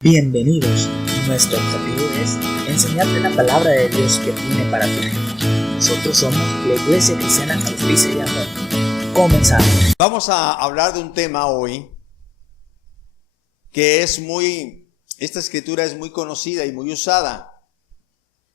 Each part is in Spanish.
Bienvenidos. Nuestro objetivo es enseñarte la palabra de Dios que tiene para tu vida. Nosotros somos la Iglesia Cristiana Justicia y Amor. Comenzamos. Vamos a hablar de un tema hoy que esta escritura es muy conocida y muy usada,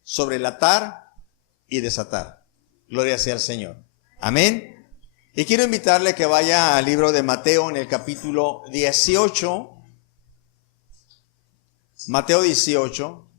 sobre el atar y desatar. Gloria sea al Señor. Amén. Y quiero invitarle que vaya al libro de Mateo en el capítulo 18. Mateo 18,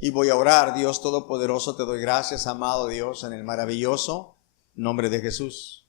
y voy a orar. Dios Todopoderoso, te doy gracias, amado Dios, en el maravilloso nombre de Jesús.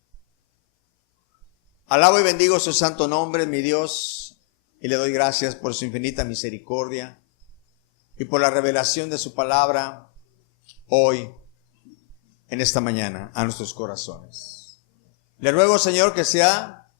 Alabo y bendigo su santo nombre, mi Dios, y le doy gracias por su infinita misericordia y por la revelación de su palabra hoy, en esta mañana, a nuestros corazones. Le ruego, Señor, que sea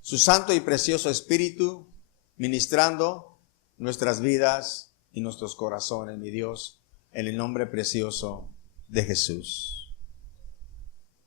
su santo y precioso Espíritu ministrando nuestras vidas y nuestros corazones, mi Dios, en el nombre precioso de Jesús.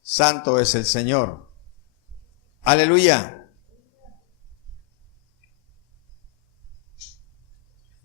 Santo es el Señor. Aleluya.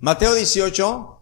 Mateo 18,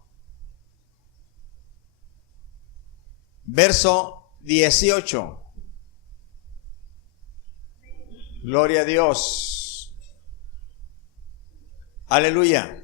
verso 18. Gloria a Dios. Aleluya.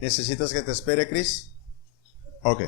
¿Necesitas que te espere, Cris? Ok.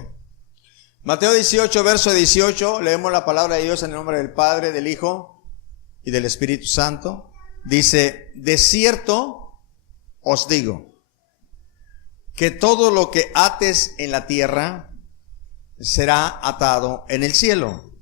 Mateo 18, verso 18, leemos la palabra de Dios en el nombre del Padre, del Hijo y del Espíritu Santo. Dice: de cierto os digo, que todo lo que ates en la tierra será atado en el cielo,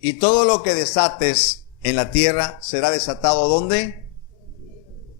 y todo lo que desates en la tierra será desatado, ¿dónde?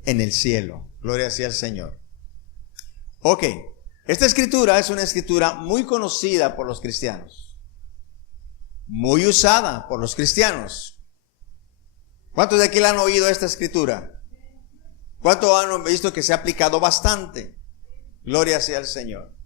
En el cielo. Gloria sea al Señor. Ok, esta escritura es una escritura muy conocida por los cristianos, muy usada por los cristianos. ¿Cuántos de aquí la han oído esta escritura? ¿Cuántos han visto que se ha aplicado bastante? Gloria sea al Señor.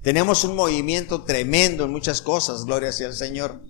Tenemos un movimiento tremendo en muchas cosas, gloria sea al Señor.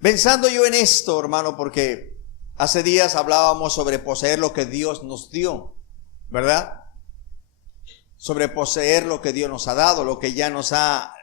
Pensando yo en esto, hermano, porque hace días hablábamos sobre poseer lo que Dios nos dio, ¿verdad? Sobre poseer lo que Dios nos ha dado, lo que ya nos ha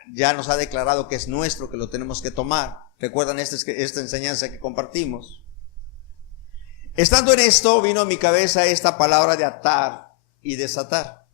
declarado que es nuestro, que lo tenemos que tomar. ¿Recuerdan esta enseñanza que compartimos? Estando en esto, vino a mi cabeza esta palabra de atar y desatar.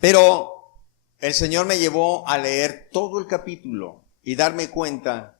Pero el Señor me llevó a leer todo el capítulo y darme cuenta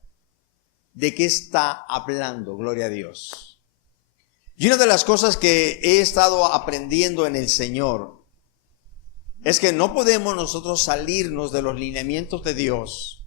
de qué está hablando, gloria a Dios. Y una de las cosas que he estado aprendiendo en el Señor es que no podemos nosotros salirnos de los lineamientos de Dios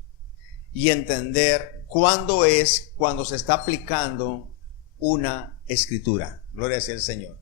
y entender cuándo se está aplicando una escritura. Gloria sea al Señor.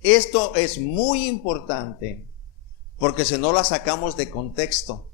Esto es muy importante porque si no la sacamos de contexto,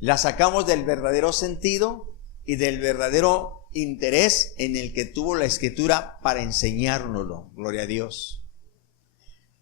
la sacamos del verdadero sentido y del verdadero interés en el que tuvo la escritura para enseñárnoslo. Gloria a Dios.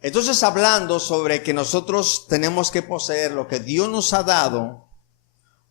Entonces, hablando sobre que nosotros tenemos que poseer lo que Dios nos ha dado,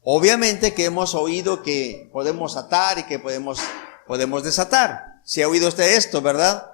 obviamente que hemos oído que podemos atar y que podemos desatar. Si ha oído usted esto, ¿verdad?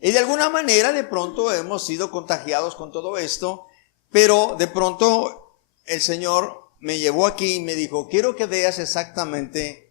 Y de alguna manera de pronto hemos sido contagiados con todo esto, pero de pronto el Señor me llevó aquí y me dijo: quiero que veas exactamente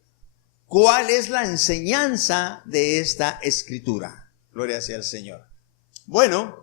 cuál es la enseñanza de esta escritura. Gloria sea al Señor. Bueno,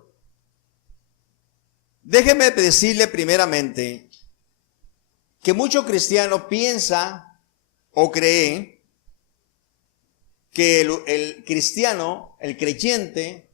déjeme decirle primeramente que mucho cristiano piensa o cree que el cristiano, el creyente,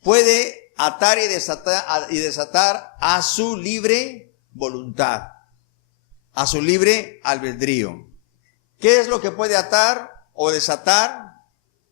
puede atar y desatar a su libre voluntad, a su libre albedrío. ¿Qué es lo que puede atar o desatar?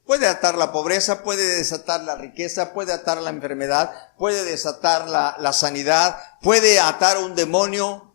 Puede atar la pobreza, puede desatar la riqueza, puede atar la enfermedad, puede desatar la sanidad, puede atar un demonio,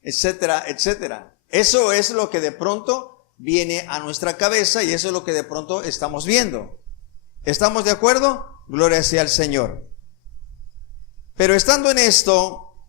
etcétera, etcétera. Eso es lo que de pronto viene a nuestra cabeza y eso es lo que de pronto estamos viendo. ¿Estamos de acuerdo? Gloria sea al Señor. Pero estando en esto,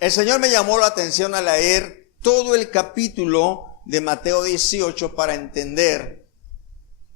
El Señor me llamó la atención a leer todo el capítulo de Mateo 18 para entender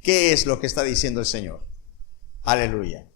qué es lo que está diciendo el Señor. Aleluya.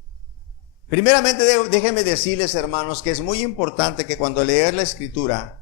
Primeramente, déjenme decirles, hermanos, que es muy importante que cuando leas la Escritura,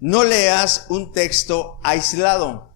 no leas un texto aislado,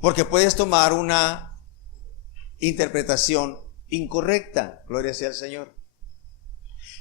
porque puedes tomar una interpretación incorrecta. Gloria sea al Señor.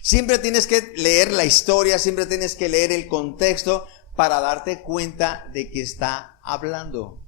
Siempre tienes que leer la historia, siempre tienes que leer el contexto para darte cuenta de qué está hablando.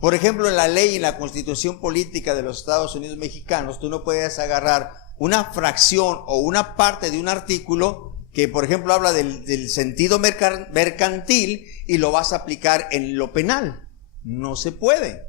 Por ejemplo, en la ley y en la constitución política de los Estados Unidos mexicanos, tú no puedes agarrar una fracción o una parte de un artículo que, por ejemplo, habla del sentido mercantil y lo vas a aplicar en lo penal. No se puede.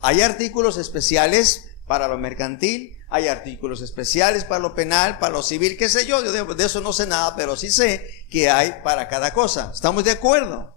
Hay artículos especiales para lo mercantil, hay artículos especiales para lo penal, para lo civil, qué sé yo de eso no sé nada, pero sí sé que hay para cada cosa. ¿Estamos de acuerdo?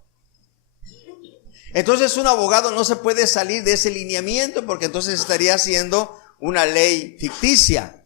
Entonces un abogado no se puede salir de ese lineamiento porque entonces estaría haciendo una ley ficticia.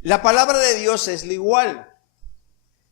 La palabra de Dios es lo igual.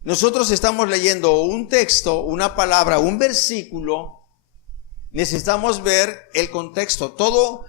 Nosotros estamos leyendo un texto, una palabra, un versículo. Necesitamos ver el contexto, todo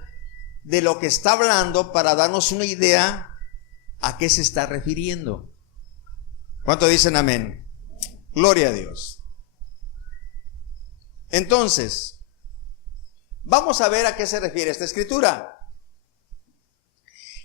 de lo que está hablando para darnos una idea a qué se está refiriendo. ¿Cuánto dicen amén? Gloria a Dios. Entonces, vamos a ver a qué se refiere esta escritura.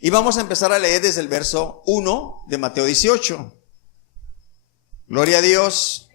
Y vamos a empezar a leer desde el verso 1 de Mateo 18. Gloria a Dios.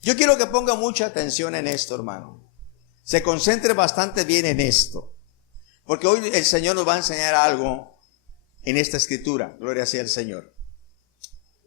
Yo quiero que ponga mucha atención en esto, hermano. Se concentre bastante bien en esto. Porque hoy el Señor nos va a enseñar algo en esta escritura. Gloria sea al Señor.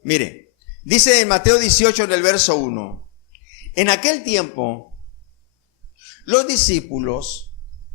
Mire, dice en Mateo 18 en el verso 1. En aquel tiempo, los discípulos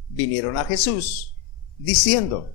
vinieron a Jesús diciendo: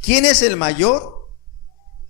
¿quién es el mayor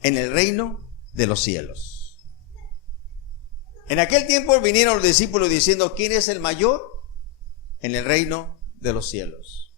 en el reino de los cielos? En aquel tiempo vinieron los discípulos diciendo: ¿quién es el mayor en el reino de los cielos?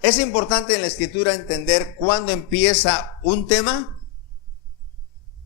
Es importante en la escritura entender cuándo empieza un tema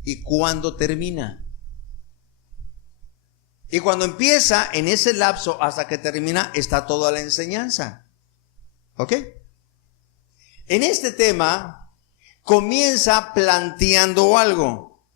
y cuándo termina. Y cuando empieza, en ese lapso hasta que termina, está toda la enseñanza. ¿Ok? En este tema, comienza planteando algo.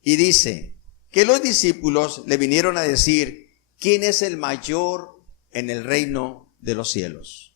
Y dice que los discípulos le vinieron a decir: ¿quién es el mayor en el reino de los cielos?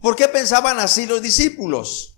¿Por qué pensaban así los discípulos?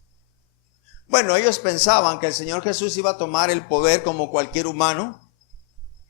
Bueno, ellos pensaban que el Señor Jesús iba a tomar el poder como cualquier humano.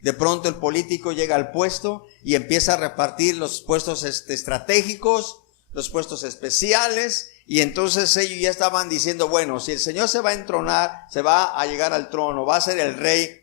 De pronto el político llega al puesto y empieza a repartir los puestos estratégicos, los puestos especiales, y entonces ellos ya estaban diciendo: bueno, si el Señor se va a entronar, se va a llegar al trono, va a ser el rey,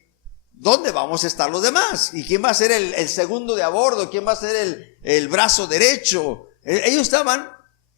¿dónde vamos a estar los demás? ¿Y quién va a ser el segundo de a bordo? ¿Quién va a ser el brazo derecho? Ellos estaban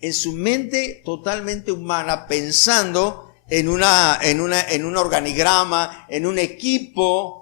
en su mente totalmente humana pensando en un organigrama, en un equipo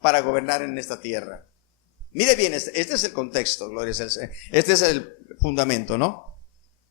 para gobernar en esta tierra. Mire bien, este es el contexto, gloria al Señor. Este es el fundamento, ¿no?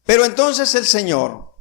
Pero entonces el Señor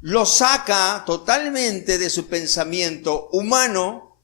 lo saca totalmente de su pensamiento humano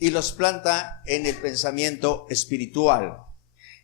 y los planta en el pensamiento espiritual.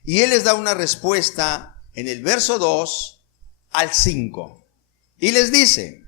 Y Él les da una respuesta en el verso 2 al 5. Y les dice: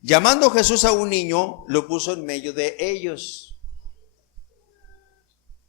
llamando Jesús a un niño, lo puso en medio de ellos.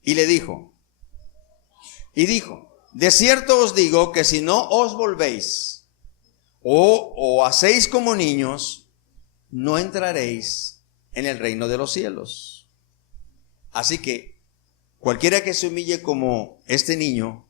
Y le dijo, de cierto os digo que si no os volvéis o hacéis como niños, no entraréis en el reino de los cielos. Así que cualquiera que se humille como este niño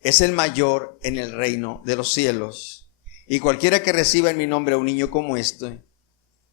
es el mayor en el reino de los cielos. Y cualquiera que reciba en mi nombre a un niño como este,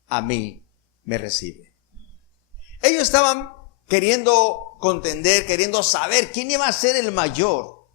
a mí me recibe. Ellos estaban queriendo contender, queriendo saber quién iba a ser el mayor,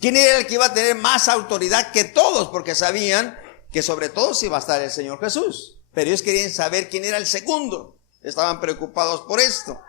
quién era el que iba a tener más autoridad que todos, porque sabían que sobre todo sí iba a estar el Señor Jesús, pero ellos querían saber quién era el segundo. Estaban preocupados por esto,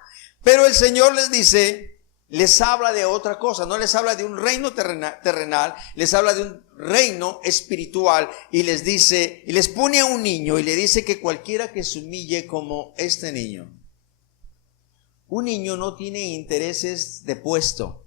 pero el Señor les dice les habla de otra cosa, no les habla de un reino terrenal, les habla de un reino espiritual y les dice, y les pone a un niño y le dice que cualquiera que se humille como este niño. Un niño no tiene intereses de puesto,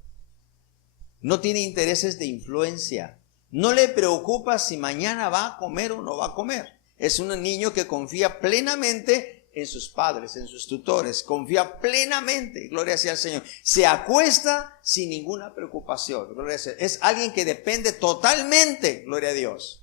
no tiene intereses de influencia, no le preocupa si mañana va a comer o no va a comer. Es un niño que confía plenamente en sus padres, en sus tutores, confía plenamente, gloria sea al Señor. Se acuesta sin ninguna preocupación, gloria sea. Es alguien que depende totalmente, gloria a Dios.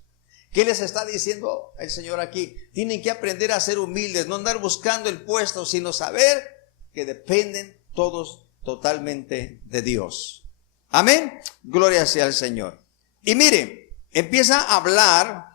¿Qué les está diciendo el Señor aquí? Tienen que aprender a ser humildes, no andar buscando el puesto, sino saber que dependen todos totalmente de Dios. Amén, gloria sea al Señor. Y mire, empieza a hablar,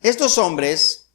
estos hombres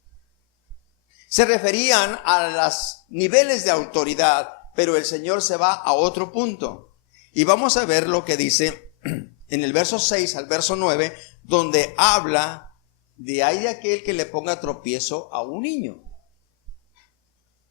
se referían a los niveles de autoridad, pero el Señor se va a otro punto. Y vamos a ver lo que dice en el verso 6 al verso 9, donde habla de ay de aquel que le ponga tropiezo a un niño.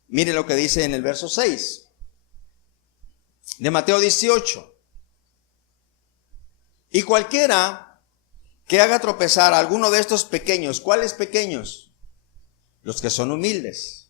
Mire lo que dice en el verso 6 de Mateo 18. Y cualquiera que haga tropezar a alguno de estos pequeños, ¿cuáles pequeños? Los que son humildes.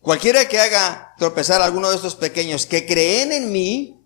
Cualquiera que haga tropezar a alguno de estos pequeños que creen en mí,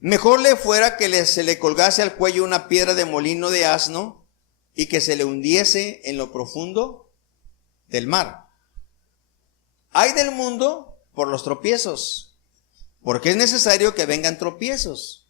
mejor le fuera que se le colgase al cuello una piedra de molino de asno y que se le hundiese en lo profundo del mar. Ay del mundo por los tropiezos, porque es necesario que vengan tropiezos.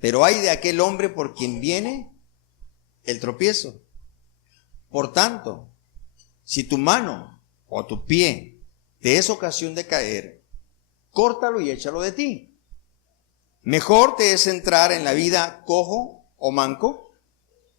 Pero ay de aquel hombre por quien viene el tropiezo. Por tanto, si tu mano o tu pie te es ocasión de caer, córtalo y échalo de ti. Mejor te es entrar en la vida cojo o manco,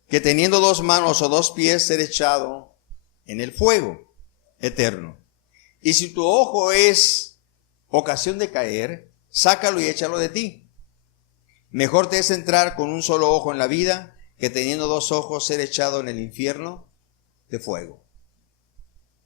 que teniendo 2 manos o 2 pies ser echado en el fuego eterno. Y si tu ojo es ocasión de caer, sácalo y échalo de ti. Mejor te es entrar con un solo ojo en la vida, que teniendo 2 ojos ser echado en el infierno de fuego.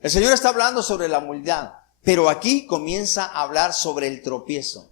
El Señor está hablando sobre la humildad, pero aquí comienza a hablar sobre el tropiezo.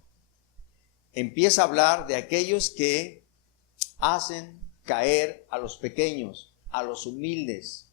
Empieza a hablar de aquellos que hacen caer a los pequeños, a los humildes,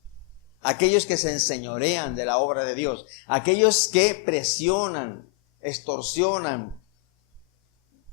aquellos que se enseñorean de la obra de Dios, aquellos que presionan, extorsionan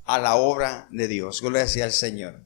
a la obra de Dios. Gloria sea al Señor.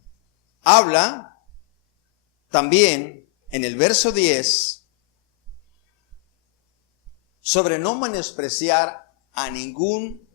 Habla también en el verso 10 sobre no menospreciar a ningún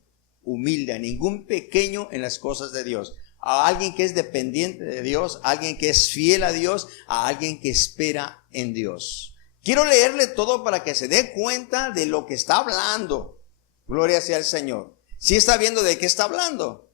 humilde, a ningún pequeño en las cosas de Dios, a alguien que es dependiente de Dios, a alguien que es fiel a Dios, a alguien que espera en Dios. Quiero leerle todo para que se dé cuenta de lo que está hablando. Gloria sea al Señor. ¿Sí está viendo de qué está hablando?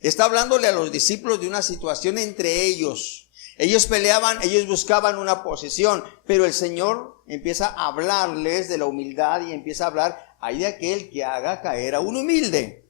Está hablándole a los discípulos de una situación entre ellos. Ellos peleaban, ellos buscaban una posición, pero el Señor empieza a hablarles de la humildad y empieza a hablar, ay de aquel que haga caer a un humilde.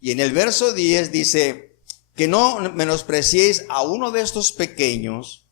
Y en el verso 10 dice, que no menospreciéis a uno de estos pequeños,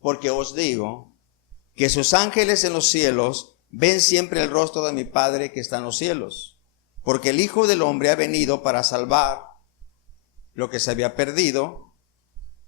porque os digo que sus ángeles en los cielos ven siempre el rostro de mi Padre que está en los cielos. Porque el Hijo del Hombre ha venido para salvar lo que se había perdido.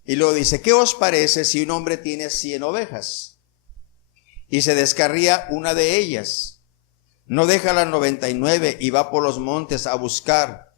Y luego dice, ¿qué os parece si un hombre tiene 100 ovejas y se descarría una de ellas? ¿No deja las 99 y va por los montes a buscar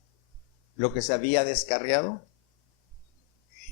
lo que se había descarriado?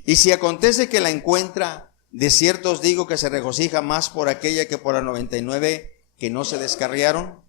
Y si acontece que la encuentra, de cierto os digo que se regocija más por aquella que por las 99 que no se descarriaron.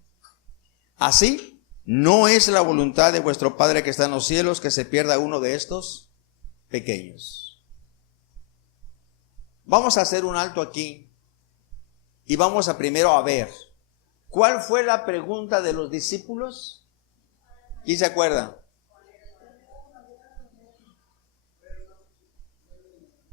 Así, no es la voluntad de vuestro Padre que está en los cielos que se pierda uno de estos pequeños. Vamos a hacer un alto aquí y vamos a primero a ver ¿cuál fue la pregunta de los discípulos? ¿Quién se acuerda?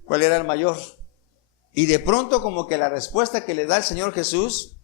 ¿Cuál era el mayor? Y de pronto como que la respuesta que le da el Señor Jesús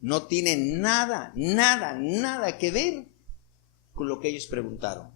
no tiene nada que ver con lo que ellos preguntaron.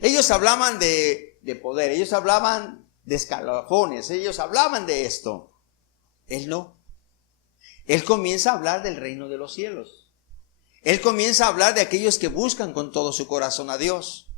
Ellos hablaban de poder, ellos hablaban de escalafones, ellos hablaban de esto. Él no. Él comienza a hablar del reino de los cielos. Él comienza a hablar de aquellos que buscan con todo su corazón a Dios.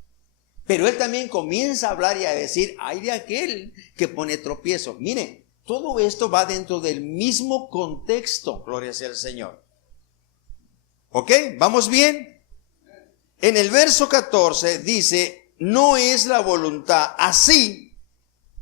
Pero él también comienza a hablar y a decir, ay de aquel que pone tropiezo. Mire, todo esto va dentro del mismo contexto, gloria sea al Señor. ¿Ok? ¿Vamos bien? En el verso 14 dice, no es la voluntad, así,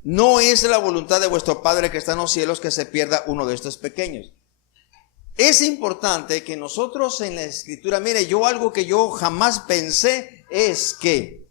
no es la voluntad de vuestro Padre que está en los cielos que se pierda uno de estos pequeños. Es importante que nosotros en la Escritura, mire, algo que yo jamás pensé es que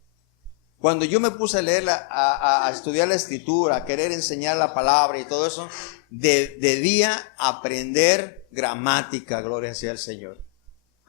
cuando yo me puse a leer, a estudiar la Escritura, a querer enseñar la palabra y todo eso, debía aprender gramática, gloria sea al Señor.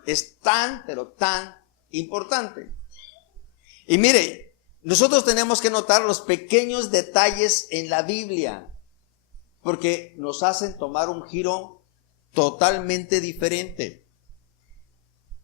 Es tan, pero tan importante. Y mire, nosotros tenemos que notar los pequeños detalles en la Biblia, porque nos hacen tomar un giro totalmente diferente.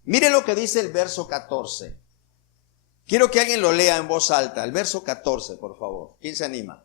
Mire lo que dice el verso 14. Quiero que alguien lo lea en voz alta, el verso 14, por favor. ¿Quién se anima?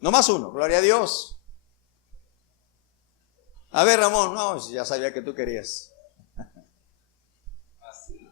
No más uno, gloria a Dios. A ver, Ramón, no, ya sabía que tú querías. Así,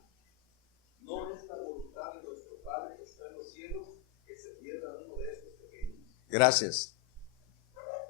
no es la voluntad de nuestro Padre que está en los cielos que se pierda uno de estos pequeños. Gracias.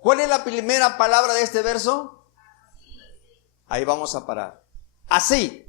¿Cuál es la primera palabra de este verso? Ahí vamos a parar. Así.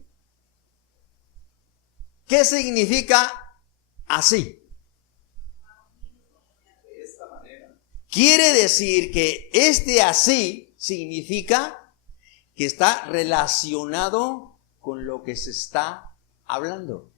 ¿Qué significa así? De esta manera. Quiere decir que este así significa que está relacionado con lo que se está hablando.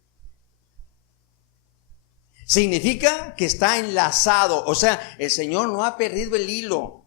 Significa que está enlazado. O sea, el Señor no ha perdido el hilo.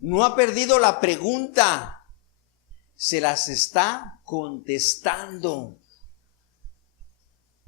No ha perdido la pregunta. Se las está contestando.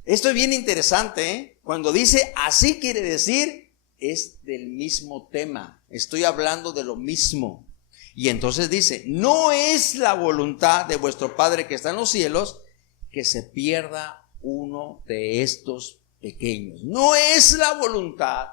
Esto es bien interesante, ¿eh? Cuando dice así quiere decir es del mismo tema. Estoy hablando de lo mismo. Y entonces dice, no es la voluntad de vuestro Padre que está en los cielos que se pierda uno de estos pequeños. No es la voluntad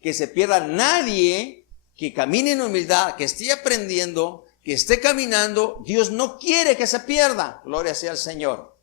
que se pierda nadie que camine en humildad, que esté aprendiendo, que esté caminando. Dios no quiere que se pierda. Gloria sea al Señor.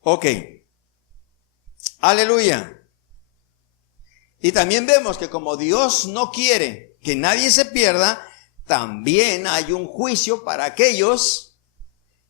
Ok. Aleluya. Y también vemos que como Dios no quiere que nadie se pierda, también hay un juicio para aquellos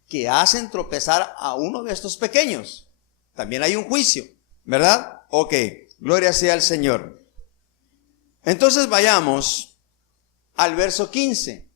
que hacen tropezar a uno de estos pequeños. También hay un juicio, ¿verdad? Ok, gloria sea al Señor. Entonces vayamos al verso 15.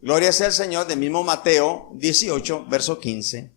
Gloria sea al Señor, del mismo Mateo 18, verso 15.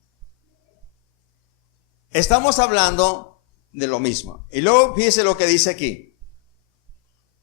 Estamos hablando de lo mismo. Y luego fíjese lo que dice aquí.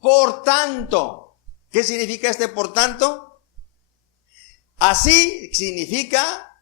Por tanto, ¿qué significa este por tanto? Así significa,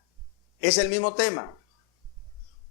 es el mismo tema.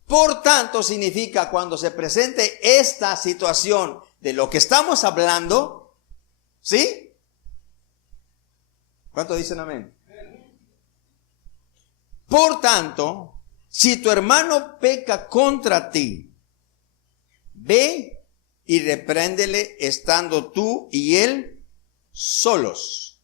Por tanto significa cuando se presente esta situación de lo que estamos hablando, ¿sí? ¿Cuántos dicen amén? Por tanto, si tu hermano peca contra ti, ve y repréndele estando tú y él solos.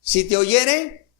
Si te oyere,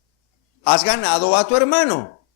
has ganado a tu hermano.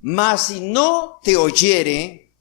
Mas si no te oyere,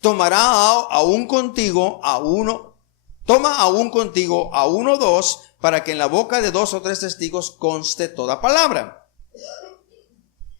tomará aún contigo a uno, toma aún contigo a uno o dos, para que en la boca de 2 o 3 testigos conste toda palabra.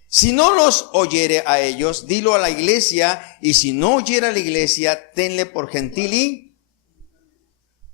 Si no los oyere a ellos, dilo a la iglesia, y si no oyere a la iglesia, tenle por gentil y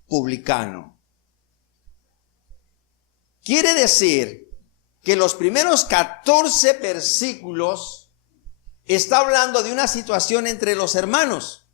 publicano. Quiere decir que los primeros 14 versículos está hablando de una situación entre los hermanos.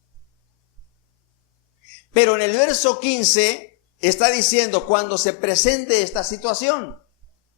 Pero en el verso 15 está diciendo cuando se presente esta situación.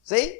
¿Sí?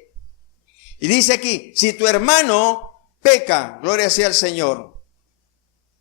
Y dice aquí, si tu hermano peca, gloria sea al Señor,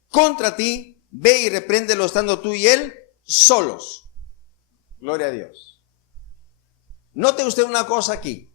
contra ti, ve y repréndelo estando tú y él solos. Gloria a Dios. Note usted una cosa aquí.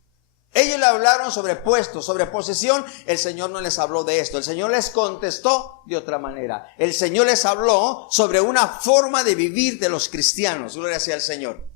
Ellos le hablaron sobre puestos, sobre posesión. El Señor no les habló de esto. El Señor les contestó de otra manera. El Señor les habló sobre una forma de vivir de los cristianos. Gloria sea al Señor.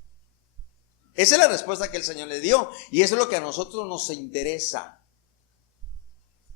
Esa es la respuesta que el Señor le dio. Y eso es lo que a nosotros nos interesa.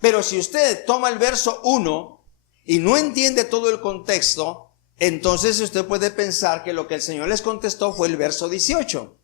Pero si usted toma el verso 1 y no entiende todo el contexto, entonces usted puede pensar que lo que el Señor les contestó fue el verso 18.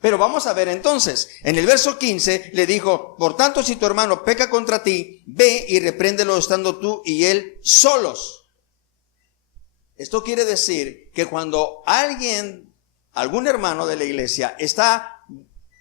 Pero vamos a ver entonces, en el verso 15 le dijo, por tanto si tu hermano peca contra ti, ve y repréndelo estando tú y él solos. Esto quiere decir que cuando algún hermano de la iglesia está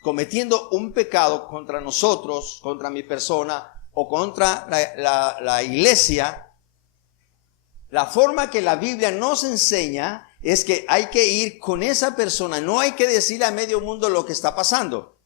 cometiendo un pecado contra nosotros, contra mi persona o contra la iglesia, la forma que la Biblia nos enseña es que hay que ir con esa persona. No hay que decirle a medio mundo lo que está pasando.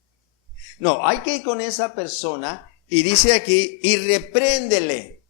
No, hay que ir con esa persona y dice aquí, y repréndele.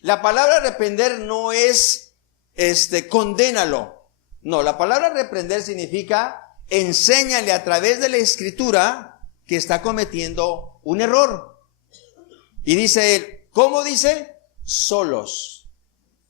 La palabra reprender no es condénalo. No, la palabra reprender significa enséñale a través de la escritura que está cometiendo un error. Y dice él, ¿cómo dice? Solos.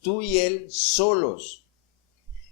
Tú y él solos.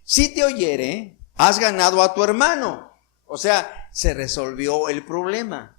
Si te oyere, has ganado a tu hermano. O sea, se resolvió el problema.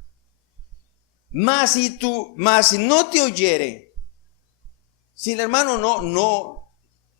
Mas si no te oyere, si el hermano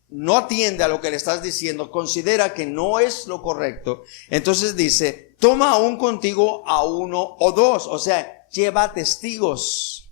no atiende a lo que le estás diciendo, considera que no es lo correcto, entonces dice, toma aún contigo a uno o dos, o sea, lleva testigos,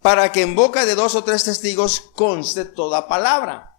para que en boca de 2 o 3 testigos conste toda palabra.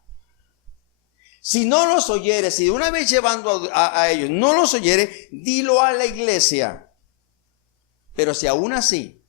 Si no los oyere, si una vez llevando a ellos no los oyere, dilo a la iglesia. Pero si aún así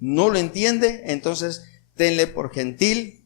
no lo entiende, entonces tenle por gentil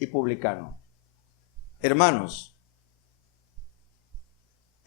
y publicano. Hermanos,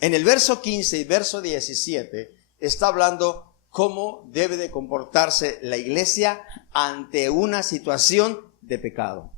en el verso 15 y verso 17 está hablando cómo debe de comportarse la iglesia ante una situación de pecado.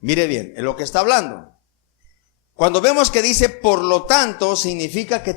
Mire bien, en lo que está hablando. Cuando vemos que dice por lo tanto, significa que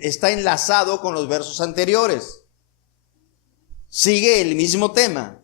está enlazado con los versos anteriores. Sigue el mismo tema.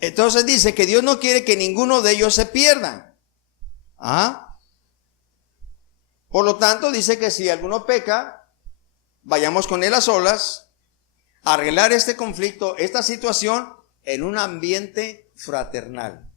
Entonces dice que Dios no quiere que ninguno de ellos se pierda. Por lo tanto, dice que si alguno peca, vayamos con él a solas, a arreglar este conflicto, esta situación, en un ambiente fraternal.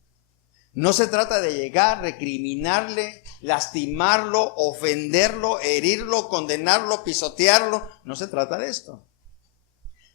No se trata de llegar, recriminarle, lastimarlo, ofenderlo, herirlo, condenarlo, pisotearlo. No se trata de esto.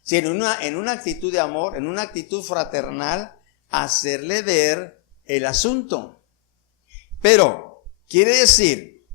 Si en una actitud de amor, en una actitud fraternal, hacerle ver el asunto. Pero quiere decir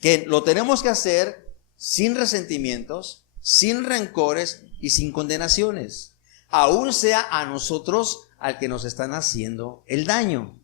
que lo tenemos que hacer sin resentimientos, sin rencores y sin condenaciones. Aún sea a nosotros al que nos están haciendo el daño.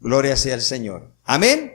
Gloria sea al Señor. Amén.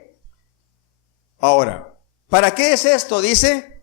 Ahora, ¿para qué es esto? Dice,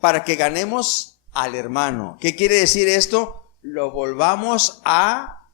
para que ganemos al hermano. ¿Qué quiere decir esto? Lo volvamos a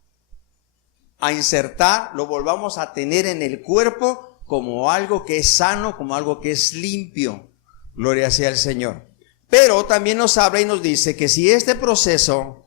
insertar, lo volvamos a tener en el cuerpo como algo que es sano, como algo que es limpio. Gloria sea al Señor. Pero también nos habla y nos dice que si este proceso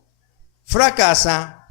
fracasa,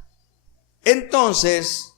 entonces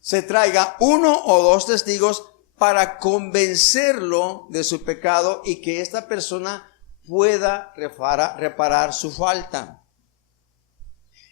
se traiga 1 o 2 testigos para convencerlo de su pecado y que esta persona pueda reparar su falta.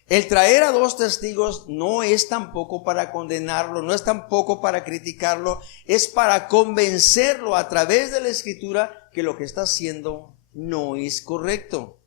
El traer a 2 testigos no es tampoco para condenarlo, no es tampoco para criticarlo, es para convencerlo a través de la escritura que lo que está haciendo no es correcto.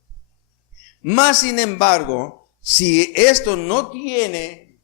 Más sin embargo, si esto no tiene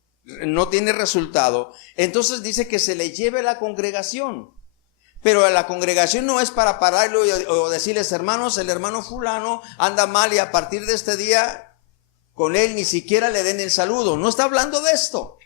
resultado, entonces dice que se le lleve a la congregación. Pero la congregación no es para pararlo o decirles, hermanos, el hermano fulano anda mal y a partir de este día con él ni siquiera le den el saludo. No está hablando de esto.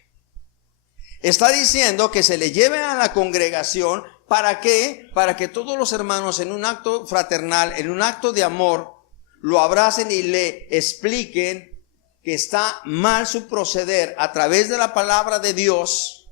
Está diciendo que se le lleve a la congregación. ¿Para qué? Para que todos los hermanos en un acto fraternal, en un acto de amor, lo abracen y le expliquen que está mal su proceder a través de la palabra de Dios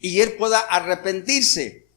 y él pueda arrepentirse.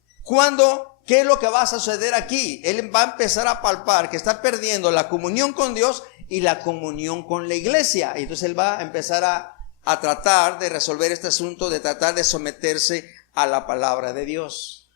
¿Qué es lo que va a suceder aquí? Él va a empezar a palpar que está perdiendo la comunión con Dios y la comunión con la iglesia. Y entonces él va a empezar a tratar de resolver este asunto, de tratar de someterse a la palabra de Dios.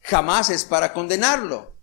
Jamás es para condenarlo.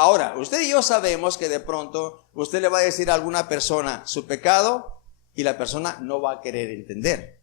Ahora, usted y yo sabemos que de pronto usted le va a decir a alguna persona su pecado y la persona no va a querer entender.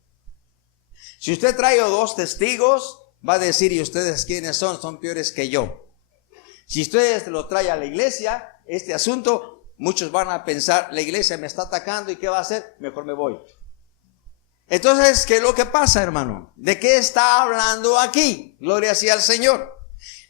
Si usted trae dos testigos, va a decir, ¿y ustedes quiénes son? Son peores que yo. Si usted lo trae a la iglesia, este asunto, muchos van a pensar, la iglesia me está atacando y ¿qué va a hacer? Mejor me voy. Entonces, ¿qué es lo que pasa, hermano? ¿De qué está hablando aquí? Gloria sea al Señor.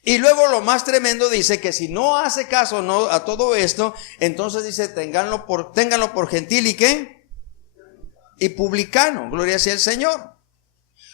Y luego lo más tremendo dice que si no hace caso no a todo esto, entonces dice, ténganlo por gentil y ¿qué? Y publicano, gloria sea el Señor.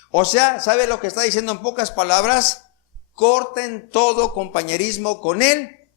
O sea, ¿sabe lo que está diciendo en pocas palabras? Corten todo compañerismo con él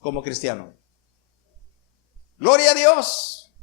como cristiano. Gloria a Dios.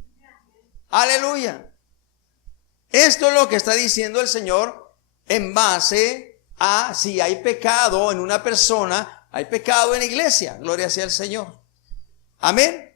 Aleluya. Esto es lo que está diciendo el Señor en base a si hay pecado en una persona, hay pecado en la iglesia. Gloria sea al Señor. Amén.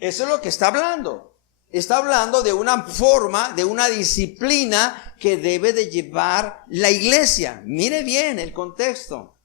Eso es lo que está hablando. Está hablando de una forma, de una disciplina que debe de llevar la iglesia. Mire bien el contexto.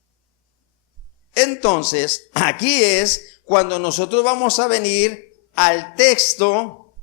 Entonces, aquí es cuando nosotros vamos a venir al texto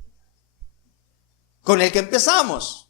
con el que empezamos.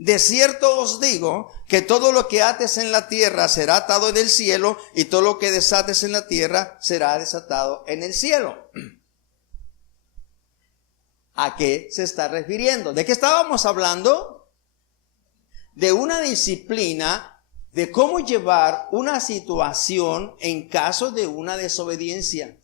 De cierto os digo que todo lo que ates en la tierra será atado en el cielo, y todo lo que desates en la tierra será desatado en el cielo. ¿A qué se está refiriendo? ¿De qué estábamos hablando? De una disciplina de cómo llevar una situación en caso de una desobediencia.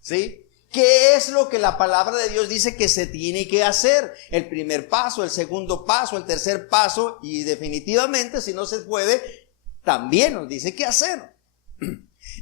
¿Sí? ¿Qué es lo que la palabra de Dios dice que se tiene que hacer? El primer paso, el segundo paso, el tercer paso, y definitivamente si no se puede, también nos dice qué hacer.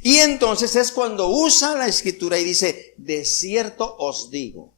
Y entonces es cuando usa la escritura y dice, de cierto os digo.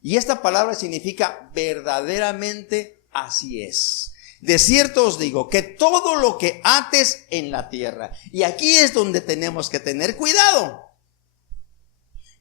Y esta palabra significa verdaderamente así es. De cierto os digo que todo lo que ates en la tierra. Y aquí es donde tenemos que tener cuidado.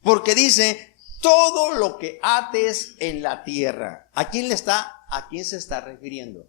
Porque dice, todo lo que ates en la tierra. ¿A quién se está refiriendo?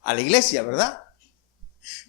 A la iglesia, ¿verdad?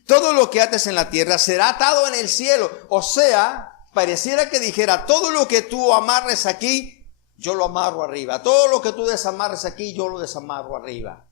Todo lo que ates en la tierra será atado en el cielo. O sea, pareciera que dijera, todo lo que tú amarres aquí, yo lo amarro arriba. Todo lo que tú desamarres aquí, yo lo desamarro arriba.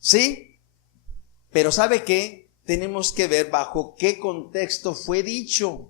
¿Sí? Pero ¿sabe qué? Tenemos que ver bajo qué contexto fue dicho.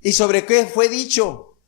¿Y sobre qué fue dicho?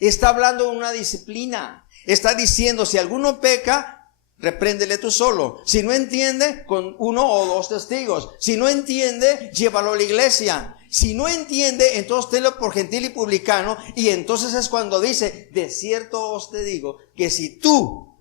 Está hablando de una disciplina. Está diciendo, si alguno peca, repréndele tú solo. Si no entiende, con uno o dos testigos. Si no entiende, llévalo a la iglesia. Si no entiende, entonces tenlo por gentil y publicano. Y entonces es cuando dice, de cierto os te digo, que si tú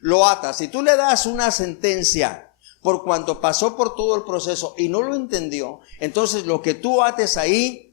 lo atas, si tú le das una sentencia por cuanto pasó por todo el proceso y no lo entendió, entonces lo que tú ates ahí,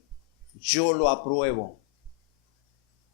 yo lo apruebo.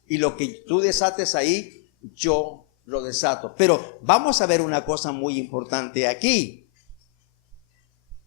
Y lo que tú desates ahí, yo lo desato. Pero vamos a ver una cosa muy importante aquí.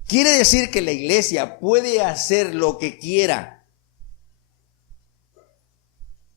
¿Quiere decir que la iglesia puede hacer lo que quiera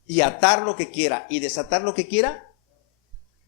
y atar lo que quiera y desatar lo que quiera?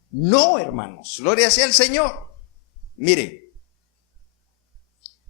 No, hermanos. Gloria sea al Señor. Mire.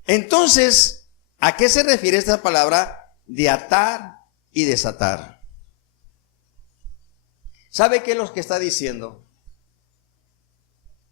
Entonces, ¿a qué se refiere esta palabra de atar y desatar? ¿Sabe qué es lo que está diciendo?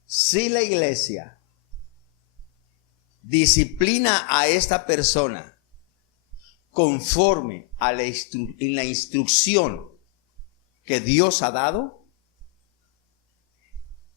Si la iglesia disciplina a esta persona conforme a la instrucción que Dios ha dado,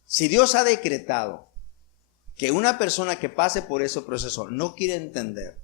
si Dios ha decretado que una persona que pase por ese proceso no quiere entender,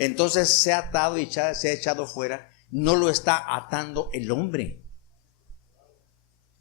entonces se ha atado y se ha echado fuera. No lo está atando el hombre.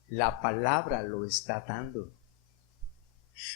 La palabra lo está atando.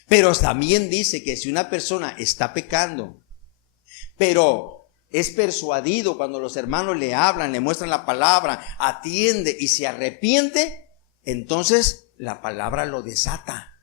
Pero también dice que si una persona está pecando, pero es persuadido cuando los hermanos le hablan, le muestran la palabra, atiende y se arrepiente, entonces la palabra lo desata.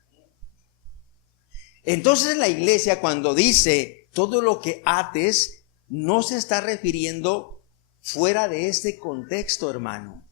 Entonces la iglesia, cuando dice todo lo que ates, no se está refiriendo fuera de este contexto, hermano.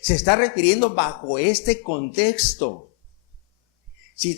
Se está refiriendo bajo este contexto.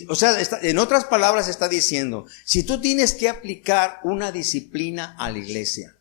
O sea, en otras palabras está diciendo, si tú tienes que aplicar una disciplina a la iglesia,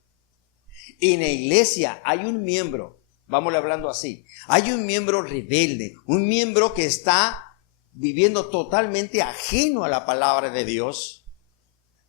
y en la iglesia hay un miembro, vamos hablando así, hay un miembro rebelde, un miembro que está viviendo totalmente ajeno a la palabra de Dios,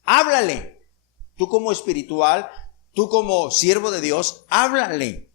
háblale. Tú como espiritual, tú como siervo de Dios, háblale.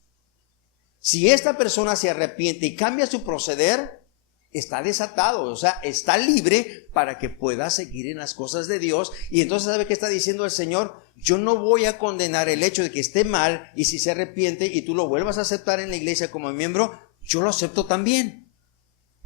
Si esta persona se arrepiente y cambia su proceder, está desatado, o sea, está libre para que pueda seguir en las cosas de Dios. Y entonces, ¿sabe qué está diciendo el Señor? Yo no voy a condenar el hecho de que esté mal, y si se arrepiente y tú lo vuelvas a aceptar en la iglesia como miembro, yo lo acepto también.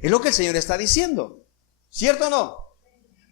Es lo que el Señor está diciendo, ¿cierto o no?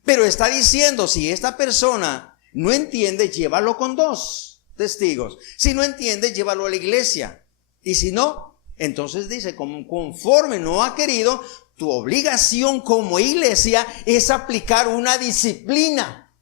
Pero está diciendo, si esta persona no entiende, llévalo con 2 testigos. Si no entiende, llévalo a la iglesia. Y si no, entonces dice, conforme no ha querido, tu obligación como iglesia es aplicar una disciplina.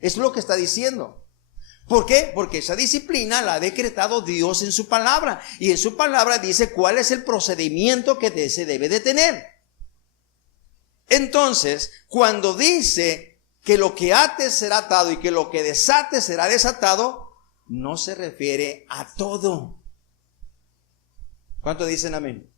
Es lo que está diciendo. ¿Por qué? Porque esa disciplina la ha decretado Dios en su palabra. Y en su palabra dice cuál es el procedimiento que se debe de tener. Entonces, cuando dice que lo que ates será atado y que lo que desates será desatado, no se refiere a todo. ¿Cuánto dicen amén?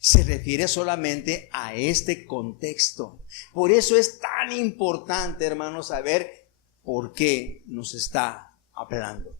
Se refiere solamente a este contexto. Por eso es tan importante, hermanos, saber por qué nos está hablando.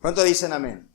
¿Cuánto dicen amén?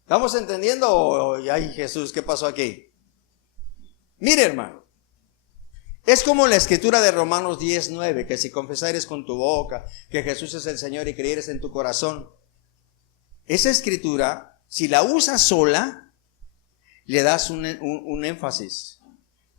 ¿Estamos entendiendo? Ay, Jesús, ¿qué pasó aquí? Mire, hermano, es como la escritura de Romanos 10:9, que si confesares con tu boca que Jesús es el Señor y creyeres en tu corazón, esa escritura, si la usas sola, le das un énfasis.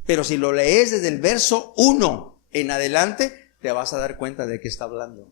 Pero si lo lees desde el verso 1 en adelante, te vas a dar cuenta de qué está hablando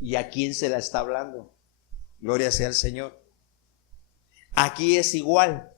y a quién se la está hablando. Gloria sea al Señor. Aquí es igual.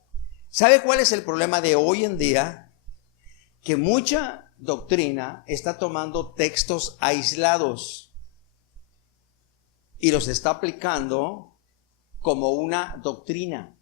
¿Sabe cuál es el problema de hoy en día? Que mucha doctrina está tomando textos aislados y los está aplicando como una doctrina.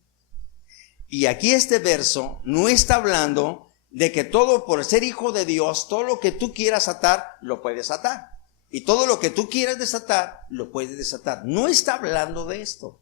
Y aquí este verso no está hablando de que todo, por ser hijo de Dios, todo lo que tú quieras atar, lo puedes atar. Y todo lo que tú quieras desatar, lo puedes desatar. No está hablando de esto.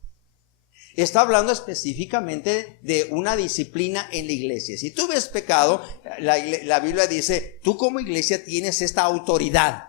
Está hablando específicamente de una disciplina en la iglesia. Si tú ves pecado, la Biblia dice, tú como iglesia tienes esta autoridad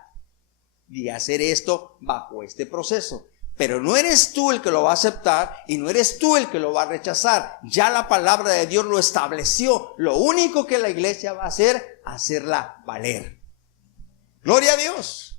de hacer esto bajo este proceso. Pero no eres tú el que lo va a aceptar y no eres tú el que lo va a rechazar. Ya la palabra de Dios lo estableció. Lo único que la iglesia va a hacer, hacerla valer. Gloria a Dios.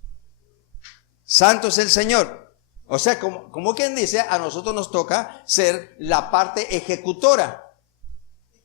Santo es el Señor. O sea, como quien dice, a nosotros nos toca ser la parte ejecutora.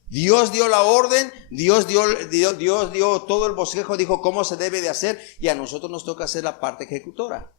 Dios dio la orden, Dios dio todo el bosquejo, dijo cómo se debe de hacer, y a nosotros nos toca ser la parte ejecutora.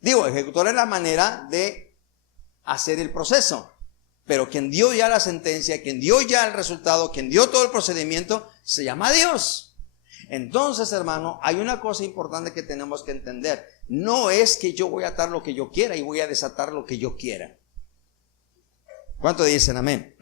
Digo, ejecutora es la manera de hacer el proceso, pero quien dio ya la sentencia, quien dio ya el resultado, quien dio todo el procedimiento, se llama Dios. Entonces, hermano, hay una cosa importante que tenemos que entender. No es que yo voy a atar lo que yo quiera y voy a desatar lo que yo quiera. ¿Cuánto dicen amén?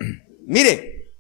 Mire,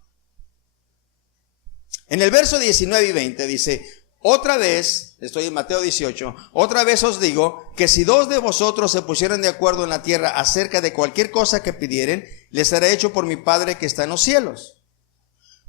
en el verso 19 y 20 dice, otra vez, estoy en Mateo 18, otra vez os digo que si 2 de vosotros se pusieran de acuerdo en la tierra acerca de cualquier cosa que pidieren, les será hecho por mi Padre que está en los cielos.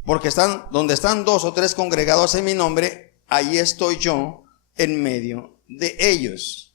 Porque donde están 2 o 3 congregados en mi nombre, ahí estoy yo en medio de ellos.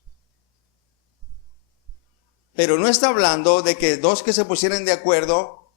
Pero no está hablando de que 2 que se pusieran de acuerdo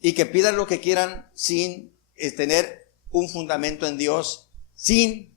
y que pidan lo que quieran sin tener un fundamento en Dios, sin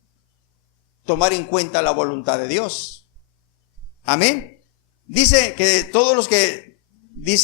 tomar en cuenta la voluntad de Dios. Amén. Dice que todos los que, si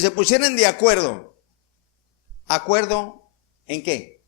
se pusieran de acuerdo, ¿acuerdo en qué?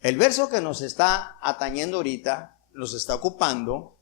El verso que nos está atañendo ahorita, nos está ocupando,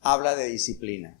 habla de disciplina.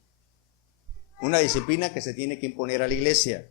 Una disciplina que se tiene que imponer a la iglesia.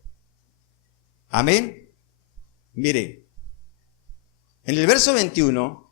Amén. Mire, en el verso 21,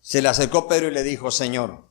se le acercó Pedro y le dijo, Señor,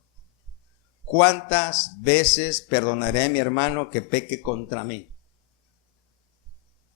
¿cuántas veces perdonaré a mi hermano que peque contra mí?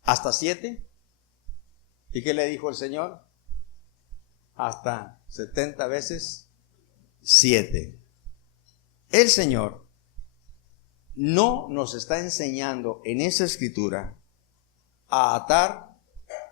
¿Hasta 7? ¿Y qué le dijo el Señor? Hasta 70 veces 7. El Señor no nos está enseñando en esa escritura a atar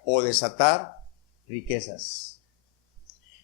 o desatar riquezas.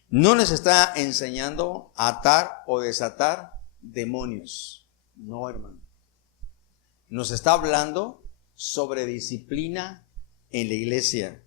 No nos está enseñando a atar o desatar demonios. No, hermano. Nos está hablando sobre disciplina en la iglesia.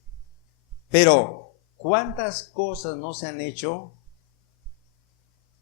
Pero, ¿cuántas cosas no se han hecho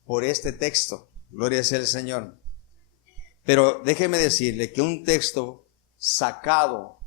por este texto? Gloria sea al Señor. Pero déjeme decirle que un texto sacado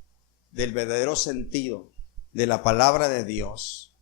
del verdadero sentido de la palabra de Dios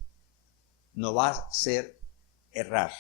no va a hacer errar.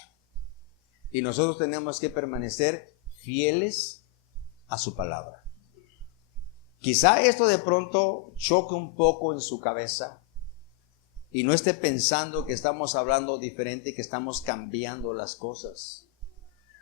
Y nosotros tenemos que permanecer fieles a su palabra. Quizá esto de pronto choque un poco en su cabeza y no esté pensando que estamos hablando diferente y que estamos cambiando las cosas.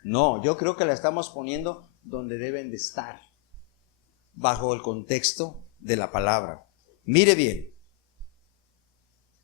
No, yo creo que la estamos poniendo donde deben de estar, bajo el contexto de la palabra. Mire bien,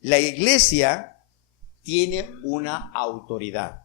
la iglesia tiene una autoridad.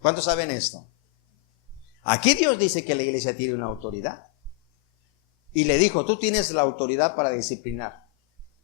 ¿Cuántos saben esto? Aquí Dios dice que la iglesia tiene una autoridad. Y le dijo, tú tienes la autoridad para disciplinar.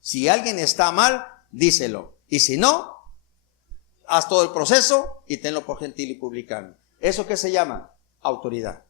Si alguien está mal, díselo. Y si no, haz todo el proceso y tenlo por gentil y publicano. ¿Eso qué se llama? Autoridad.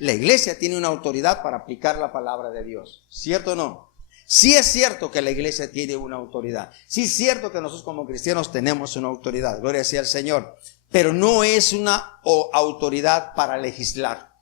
La iglesia tiene una autoridad para aplicar la palabra de Dios. ¿Cierto o no? Sí es cierto que la iglesia tiene una autoridad. Sí es cierto que nosotros como cristianos tenemos una autoridad. Gloria sea al Señor. Pero no es una autoridad para legislar.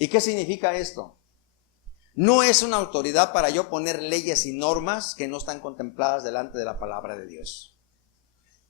¿Y qué significa esto? No es una autoridad para yo poner leyes y normas que no están contempladas delante de la palabra de Dios.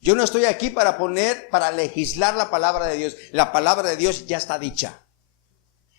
Yo no estoy aquí para legislar la palabra de Dios. La palabra de Dios ya está dicha.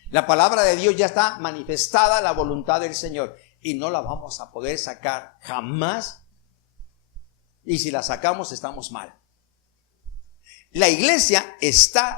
La palabra de Dios ya está manifestada, la voluntad del Señor. Y no la vamos a poder sacar jamás. Y si la sacamos, estamos mal. La iglesia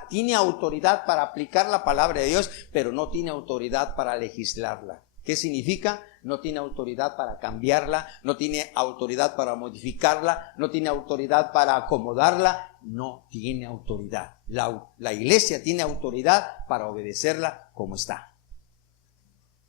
tiene autoridad para aplicar la palabra de Dios, pero no tiene autoridad para legislarla. ¿Qué significa? No tiene autoridad para cambiarla, no tiene autoridad para modificarla, no tiene autoridad para acomodarla, no tiene autoridad. La iglesia tiene autoridad para obedecerla como está.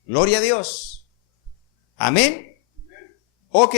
Gloria a Dios. Amén. Ok,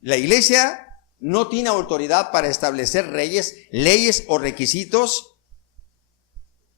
la iglesia no tiene autoridad para establecer leyes o requisitos,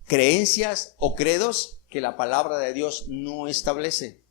creencias o credos que la palabra de Dios no establece.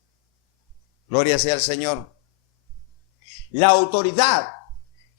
Gloria sea al Señor. La autoridad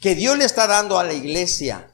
que Dios le está dando a la iglesia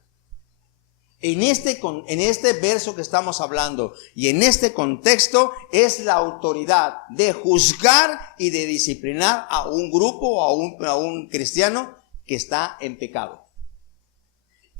en este verso que estamos hablando y en este contexto es la autoridad de juzgar y de disciplinar a un grupo o a un cristiano que está en pecado.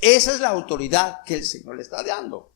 Esa es la autoridad que el Señor le está dando.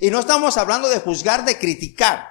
Y no estamos hablando de juzgar, de criticar,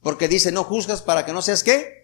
porque dice no juzgas para que no seas ¿qué?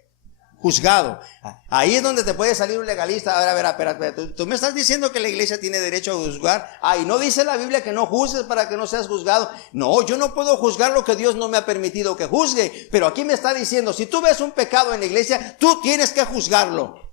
Juzgado. Ahí es donde te puede salir un legalista. A ver, espera, tú me estás diciendo que la iglesia tiene derecho a juzgar. Y no dice la Biblia que no juzgues para que no seas juzgado. No, yo no puedo juzgar lo que Dios no me ha permitido que juzgue. Pero aquí me está diciendo, si tú ves un pecado en la iglesia, tú tienes que juzgarlo.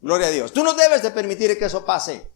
Gloria a Dios. Tú no debes de permitir que eso pase.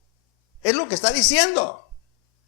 Es lo que está diciendo.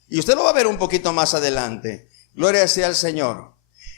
Y usted lo va a ver un poquito más adelante. Gloria sea al Señor.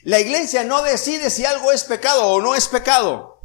La iglesia no decide si algo es pecado o no es pecado.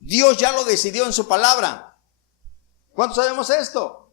Dios ya lo decidió en su palabra. ¿Cuántos sabemos esto?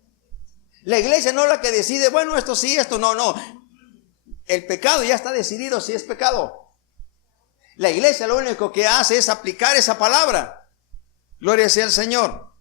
La iglesia no es la que decide, bueno, esto sí, esto no. El pecado ya está decidido si es pecado. La iglesia lo único que hace es aplicar esa palabra. Gloria sea al Señor.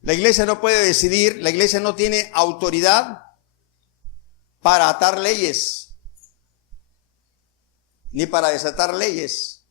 La iglesia no puede decidir, la iglesia no tiene autoridad para atar leyes, ni para desatar leyes,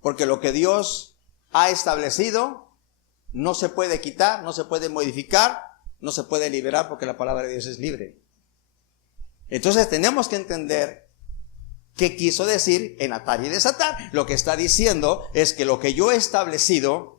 porque lo que Dios ha establecido no se puede quitar, no se puede modificar, no se puede liberar, porque la palabra de Dios es libre. Entonces tenemos que entender qué quiso decir en atar y desatar. Lo que está diciendo es que lo que yo he establecido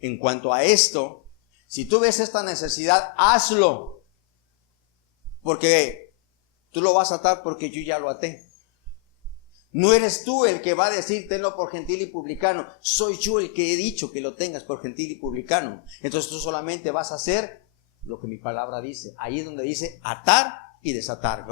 en cuanto a esto, si tú ves esta necesidad, hazlo. Porque tú lo vas a atar porque yo ya lo até. No eres tú el que va a decir tenlo por gentil y publicano. Soy yo el que he dicho que lo tengas por gentil y publicano. Entonces tú solamente vas a hacer lo que mi palabra dice. Ahí es donde dice atar y desatar.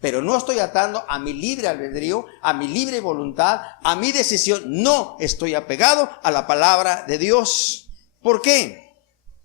Pero no estoy atando a mi libre albedrío, a mi libre voluntad, a mi decisión. No estoy apegado a la palabra de Dios. ¿Por qué?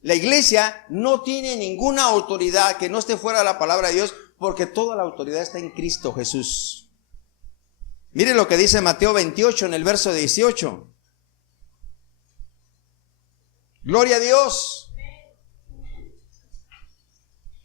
La iglesia no tiene ninguna autoridad que no esté fuera de la palabra de Dios, porque toda la autoridad está en Cristo Jesús. Mire lo que dice Mateo 28 en el verso 18. Gloria a Dios.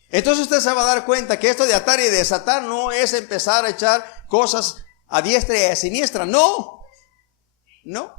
Entonces usted se va a dar cuenta que esto de atar y desatar no es empezar a echar cosas a diestra y a siniestra. No. No.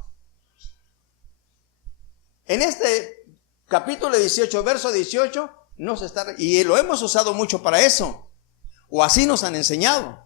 En este capítulo 18, verso 18, no se está, y lo hemos usado mucho para eso. O así nos han enseñado.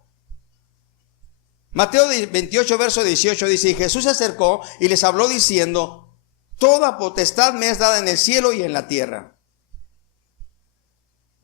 Mateo 28, verso 18 dice, y Jesús se acercó y les habló diciendo, toda potestad me es dada en el cielo y en la tierra.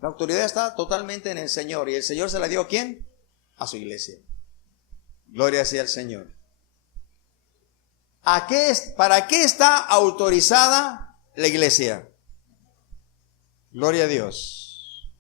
La autoridad está totalmente en el Señor. ¿Y el Señor se la dio a quién? A su iglesia. Gloria sea al Señor. ¿Para qué está autorizada la iglesia? Gloria a Dios.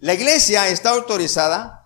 La iglesia está autorizada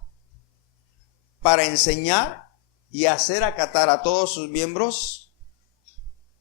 para enseñar y hacer acatar a todos sus miembros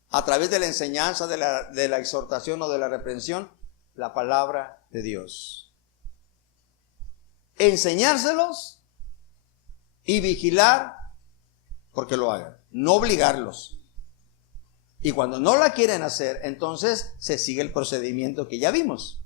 a través de la enseñanza, de la exhortación o de la reprensión, la palabra de Dios. Enseñárselos y vigilar porque lo hagan, no obligarlos. Y cuando no la quieren hacer, entonces se sigue el procedimiento que ya vimos.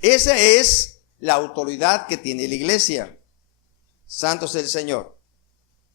Esa es la autoridad que tiene la iglesia. Santo es el Señor.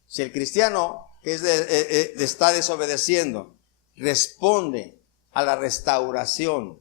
Si el cristiano que está desobedeciendo responde a la restauración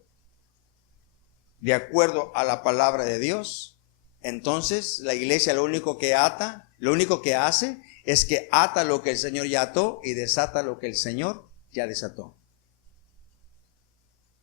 de acuerdo a la palabra de Dios, entonces la iglesia lo único que hace es que ata lo que el Señor ya ató y desata lo que el Señor ya desató.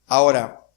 Ahora,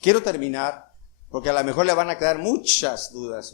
quiero terminar porque a lo mejor le van a quedar muchas dudas.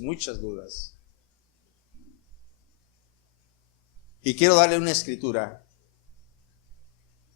Y quiero darle una escritura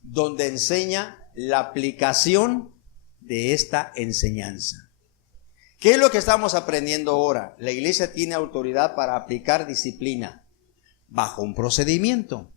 donde enseña la aplicación de esta enseñanza. ¿Qué es lo que estamos aprendiendo ahora? La iglesia tiene autoridad para aplicar disciplina bajo un procedimiento.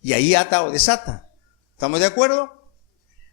Y ahí ata o desata. ¿Estamos de acuerdo?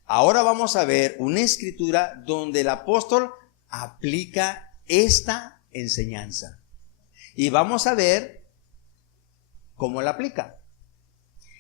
Ahora vamos a ver una escritura donde el apóstol aplica esta enseñanza. Y vamos a ver cómo la aplica.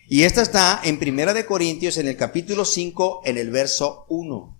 Y esta está en 1 Corintios, en el capítulo 5, en el verso 1.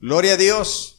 Gloria a Dios.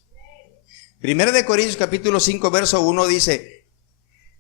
1 Corintios capítulo 5 verso 1 dice,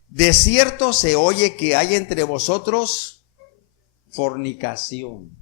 de cierto se oye que hay entre vosotros fornicación.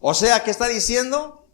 O sea, ¿qué está diciendo?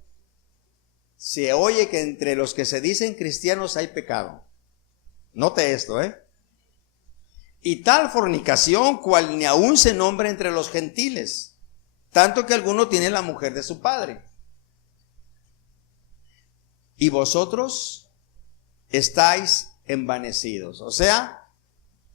Se oye que entre los que se dicen cristianos hay pecado. Note esto, y tal fornicación cual ni aún se nombra entre los gentiles, tanto que alguno tiene la mujer de su padre. Y vosotros estáis envanecidos. O sea,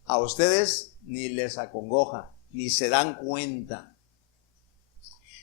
a ustedes ni les acongoja, ni se dan cuenta.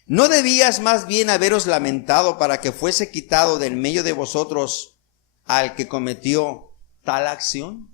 ¿No debías más bien haberos lamentado para que fuese quitado del medio de vosotros al que cometió tal acción?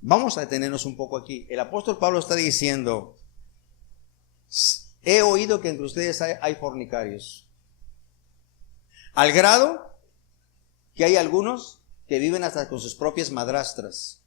Vamos a detenernos un poco aquí. El apóstol Pablo está diciendo, he oído que entre ustedes hay fornicarios. Al grado que hay algunos que viven hasta con sus propias madrastras.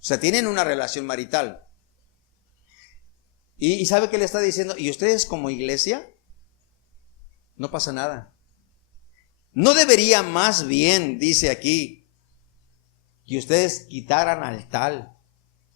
O sea, tienen una relación marital. ¿Y sabe qué le está diciendo? ¿Y ustedes como iglesia? No pasa nada. ¿No debería más bien, dice aquí, que ustedes quitaran al tal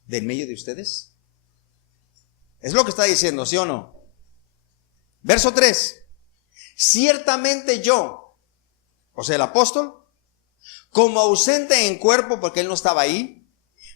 del medio de ustedes? Es lo que está diciendo, ¿sí o no? Verso 3. Ciertamente yo, o sea, el apóstol, como ausente en cuerpo, porque él no estaba ahí,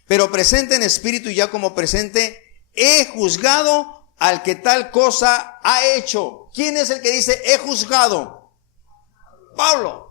pero presente en espíritu, ya como presente, he juzgado al que tal cosa ha hecho. ¿Quién es el que dice he juzgado? Pablo.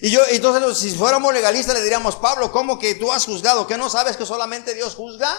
Y entonces, si fuéramos legalistas, le diríamos: Pablo, ¿cómo que tú has juzgado? ¿Qué no sabes que solamente Dios juzga?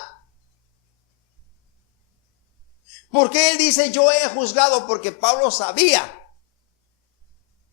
¿Por qué él dice yo he juzgado? Porque Pablo sabía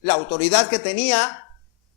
la autoridad que tenía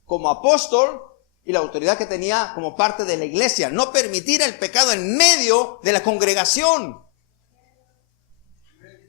como apóstol y la autoridad que tenía como parte de la iglesia. No permitir el pecado en medio de la congregación.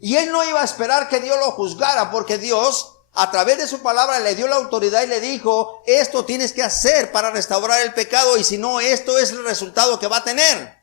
Y él no iba a esperar que Dios lo juzgara, porque Dios, a través de su palabra, le dio la autoridad y le dijo: esto tienes que hacer para restaurar el pecado, y si no, esto es el resultado que va a tener.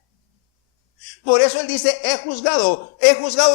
Por eso él dice he juzgado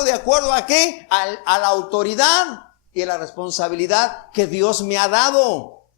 de acuerdo a ¿qué? A la autoridad y a la responsabilidad que Dios me ha dado.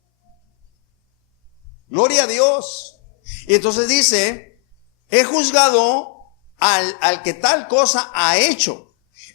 Gloria a Dios. Y entonces dice: he juzgado al que tal cosa ha hecho.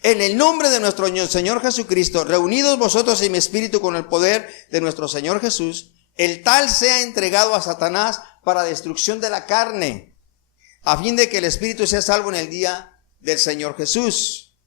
En el nombre de nuestro Señor Jesucristo, reunidos vosotros en mi espíritu con el poder de nuestro Señor Jesús, el tal sea entregado a Satanás para destrucción de la carne, a fin de que el espíritu sea salvo en el día del Señor Jesús.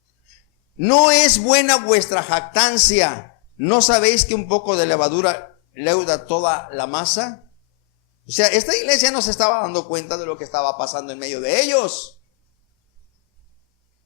No es buena vuestra jactancia. ¿No sabéis que un poco de levadura leuda toda la masa? O sea, esta iglesia no se estaba dando cuenta de lo que estaba pasando en medio de ellos.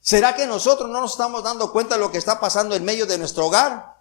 ¿Será que nosotros no nos estamos dando cuenta de lo que está pasando en medio de nuestro hogar?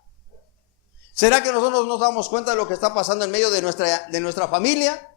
¿Será que nosotros no nos damos cuenta de lo que está pasando en medio de nuestra familia?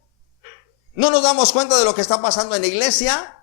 ¿No nos damos cuenta de lo que está pasando en la iglesia?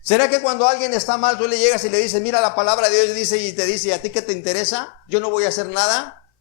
¿Será que cuando alguien está mal, tú le llegas y le dices: mira, la palabra de Dios dice, y te dice: ¿a ti qué te interesa? Yo no voy a hacer nada.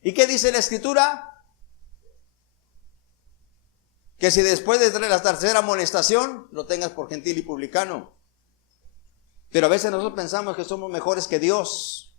¿Y qué dice la Escritura? Que si después de la tercera amonestación lo tengas por gentil y publicano. Pero a veces nosotros pensamos que somos mejores que Dios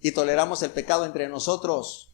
y toleramos el pecado entre nosotros.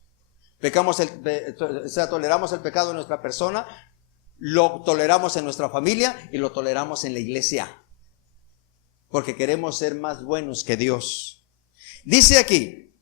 Toleramos el pecado en nuestra persona, lo toleramos en nuestra familia y lo toleramos en la iglesia, porque queremos ser más buenos que Dios. Dice aquí,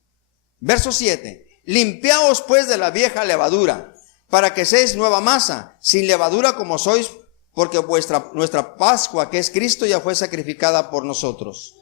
verso 7: limpiaos pues de la vieja levadura, para que seáis nueva masa, sin levadura como sois, porque nuestra Pascua, que es Cristo, ya fue sacrificada por nosotros.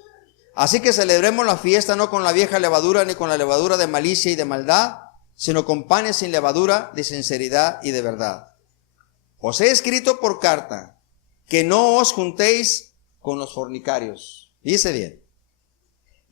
Así que celebremos la fiesta no con la vieja levadura, ni con la levadura de malicia y de maldad, sino con panes sin levadura, de sinceridad y de verdad. Os he escrito por carta que no os juntéis con los fornicarios. Dice bien.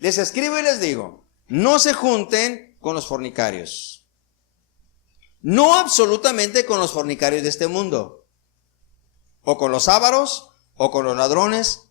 Les escribo y les digo: no se junten con los fornicarios. No absolutamente con los fornicarios de este mundo, o con los ávaros, o con los ladrones,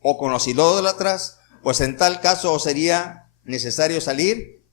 o con los idólatras, pues en tal caso os sería necesario salir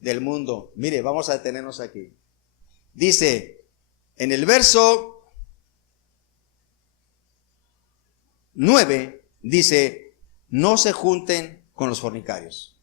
del mundo. Mire, vamos a detenernos aquí. Dice, en el verso 9, dice: no se junten con los fornicarios.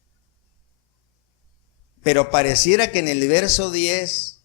Pero pareciera que en el verso 10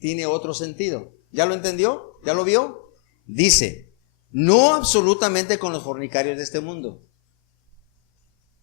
tiene otro sentido. ¿Ya lo entendió? ¿Ya lo vio? Dice: no absolutamente con los fornicarios de este mundo,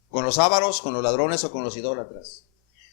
con los ávaros, con los ladrones o con los idólatras.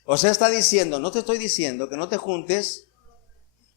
O sea, está diciendo: no te estoy diciendo que no te juntes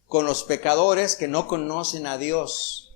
con los pecadores que no conocen a Dios,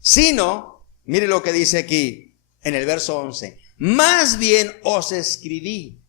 sino, mire lo que dice aquí en el verso 11: más bien os escribí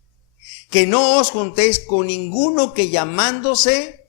que no os juntéis con ninguno que llamándose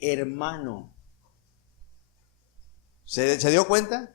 hermano. ¿Se dio cuenta?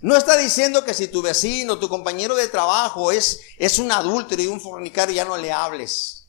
No está diciendo que si tu vecino, tu compañero de trabajo es un adúltero y un fornicario, ya no le hables.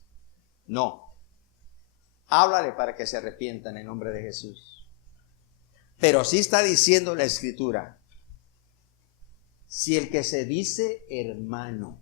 No. Háblale para que se arrepienta en el nombre de Jesús. Pero sí está diciendo la Escritura: si el que se dice hermano,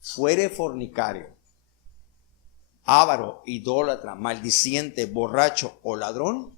fuere fornicario, avaro, idólatra, maldiciente, borracho o ladrón,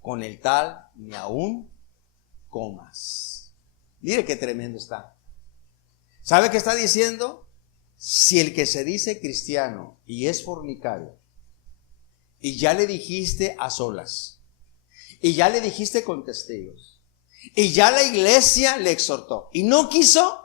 con el tal ni aún comas. Mire qué tremendo está. ¿Sabe qué está diciendo? Si el que se dice cristiano y es fornicario, y ya le dijiste a solas, y ya le dijiste con testigos, y ya la iglesia le exhortó y no quiso,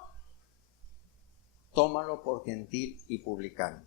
tómalo por gentil y publicano.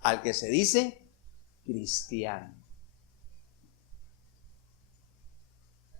Al que se dice cristiano.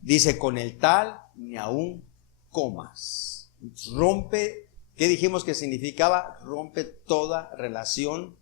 Dice, con el tal ni aún comas. Rompe, ¿qué dijimos que significaba? Rompe toda relación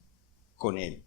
con él.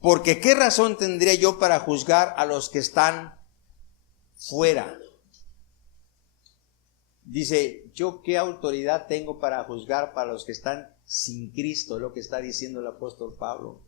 Porque ¿qué razón tendría yo para juzgar a los que están fuera? Dice, ¿yo qué autoridad tengo para juzgar para los que están sin Cristo? Es lo que está diciendo el apóstol Pablo.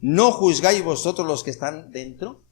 ¿No juzgáis vosotros los que están dentro?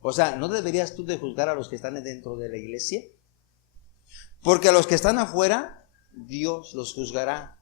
O sea, ¿no deberías tú de juzgar a los que están dentro de la iglesia? Porque a los que están afuera, Dios los juzgará.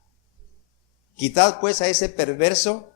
Quitad pues a ese perverso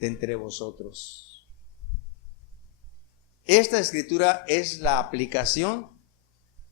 de entre vosotros. Esta escritura es la aplicación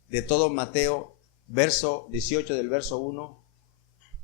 de todo Mateo, verso 18, del verso 1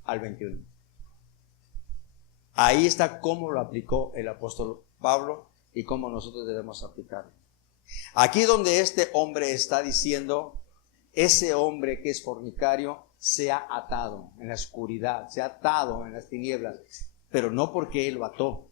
al 21. Ahí está cómo lo aplicó el apóstol Pablo y cómo nosotros debemos aplicarlo. Aquí donde este hombre está diciendo, ese hombre que es fornicario sea atado en la oscuridad, sea atado en las tinieblas, pero no porque él lo ató,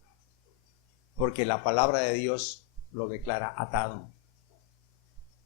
porque la palabra de Dios lo declara atado,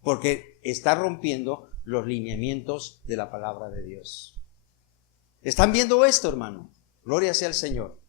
porque está rompiendo los lineamientos de la palabra de Dios. ¿Están viendo esto, hermano? Gloria sea al Señor.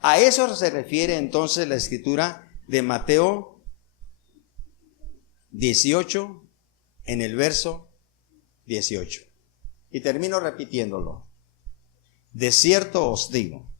A eso se refiere entonces la escritura de Mateo 18 en el verso 18. Y termino repitiéndolo. De cierto os digo,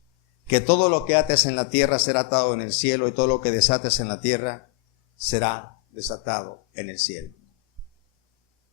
que todo lo que ates en la tierra será atado en el cielo, y todo lo que desates en la tierra será desatado en el cielo.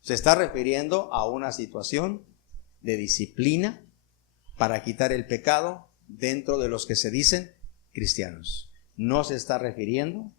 Se está refiriendo a una situación de disciplina para quitar el pecado dentro de los que se dicen cristianos. No se está refiriendo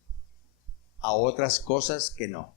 a otras cosas que no.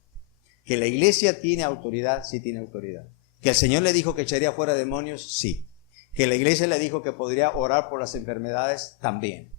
Que la iglesia tiene autoridad, sí tiene autoridad. Que el Señor le dijo que echaría fuera demonios, sí. Que la iglesia le dijo que podría orar por las enfermedades, también.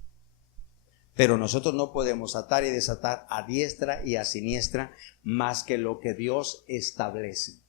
Pero nosotros no podemos atar y desatar a diestra y a siniestra más que lo que Dios establece.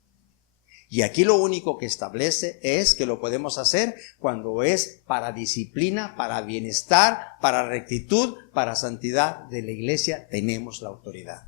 Y aquí lo único que establece es que lo podemos hacer cuando es para disciplina, para bienestar, para rectitud, para santidad de la iglesia. Tenemos la autoridad.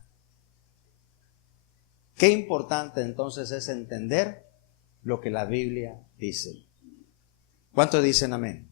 Qué importante entonces es entender lo que la Biblia dice. ¿Cuántos dicen amén?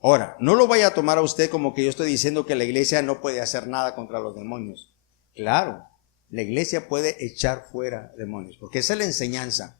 Ahora, no lo vaya a tomar a usted como que yo estoy diciendo que la iglesia no puede hacer nada contra los demonios. Claro, la iglesia puede echar fuera demonios, porque esa es la enseñanza.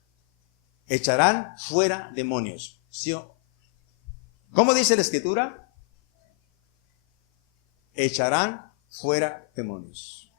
Echarán fuera demonios. ¿Sí? ¿Cómo dice la escritura? Echarán fuera demonios.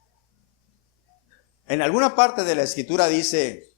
En alguna parte de la escritura dice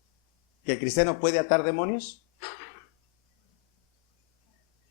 que el cristiano puede atar demonios.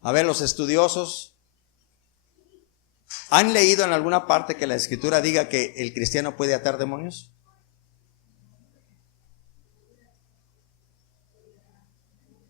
A ver, los estudiosos, ¿han leído en alguna parte que la escritura diga que el cristiano puede atar demonios?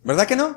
¿Verdad que no?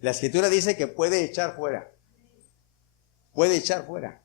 La escritura dice que puede echar fuera. Puede echar fuera.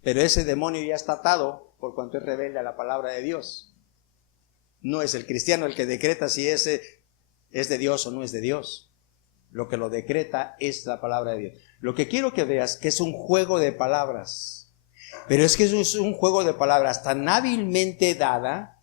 Pero ese demonio ya está atado por cuanto es rebelde a la palabra de Dios. No es el cristiano el que decreta si ese es de Dios o no es de Dios. Lo que lo decreta es la palabra de Dios. Lo que quiero que veas que es un juego de palabras. Pero es que es un juego de palabras tan hábilmente dada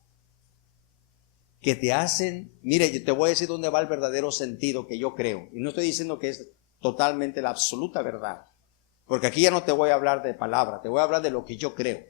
que te hacen, mire, yo te voy a decir dónde va el verdadero sentido que yo creo. Y no estoy diciendo que es totalmente la absoluta verdad. Porque aquí ya no te voy a hablar de palabra, te voy a hablar de lo que yo creo.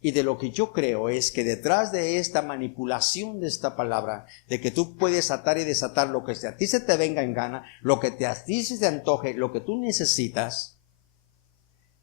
Y de lo que yo creo es que detrás de esta manipulación de esta palabra, de que tú puedes atar y desatar lo que a ti se te venga en gana, lo que a ti se te antoje, lo que tú necesitas,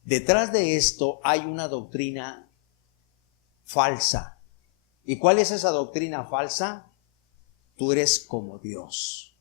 detrás de esto hay una doctrina falsa. ¿Y cuál es esa doctrina falsa? Tú eres como Dios.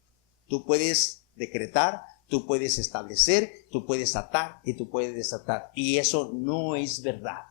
Tú puedes decretar, tú puedes establecer, tú puedes atar y tú puedes desatar. Y eso no es verdad.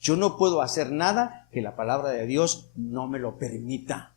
Yo no puedo hacer nada que la palabra de Dios no me lo permita.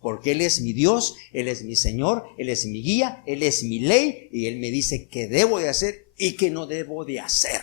Porque Él es mi Dios, Él es mi Señor, Él es mi guía, Él es mi ley. Y Él me dice qué debo de hacer y qué no debo de hacer.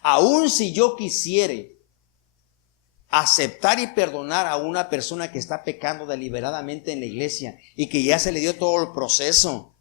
Aun si yo quisiere aceptar y perdonar a una persona que está pecando deliberadamente en la iglesia y que ya se le dio todo el proceso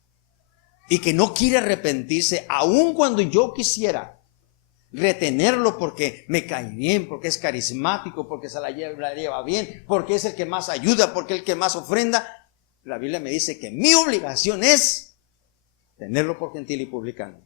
y que no quiere arrepentirse, aun cuando yo quisiera retenerlo porque me cae bien, porque es carismático, porque se la lleva bien, porque es el que más ayuda, porque es el que más ofrenda. La Biblia me dice que mi obligación es tenerlo por gentil y publicano.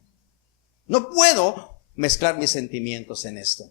No puedo mezclar mis sentimientos en esto.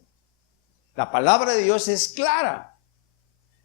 La palabra de Dios es clara.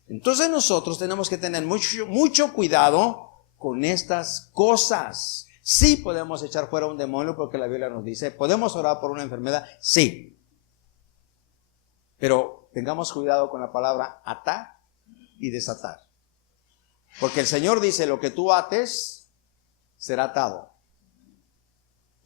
Entonces nosotros tenemos que tener mucho cuidado con estas cosas. Sí podemos echar fuera un demonio porque la Biblia nos dice, ¿podemos orar por una enfermedad? Sí. Pero tengamos cuidado con la palabra atar y desatar. Porque el Señor dice, lo que tú ates será atado.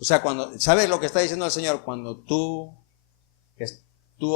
O sea, ¿sabes lo que está diciendo el Señor? Cuando tú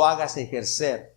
hagas ejercer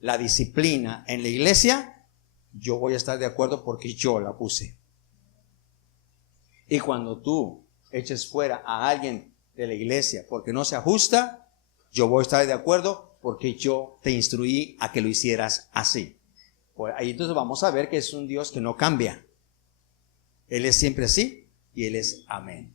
la disciplina en la iglesia, yo voy a estar de acuerdo porque yo la puse. Y cuando tú eches fuera a alguien de la iglesia porque no se ajusta, yo voy a estar de acuerdo porque yo te instruí a que lo hicieras así. Pues ahí entonces vamos a ver que es un Dios que no cambia. Él es siempre así y Él es amén.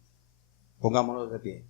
Pongámonos de pie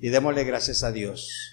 y démosle gracias a Dios.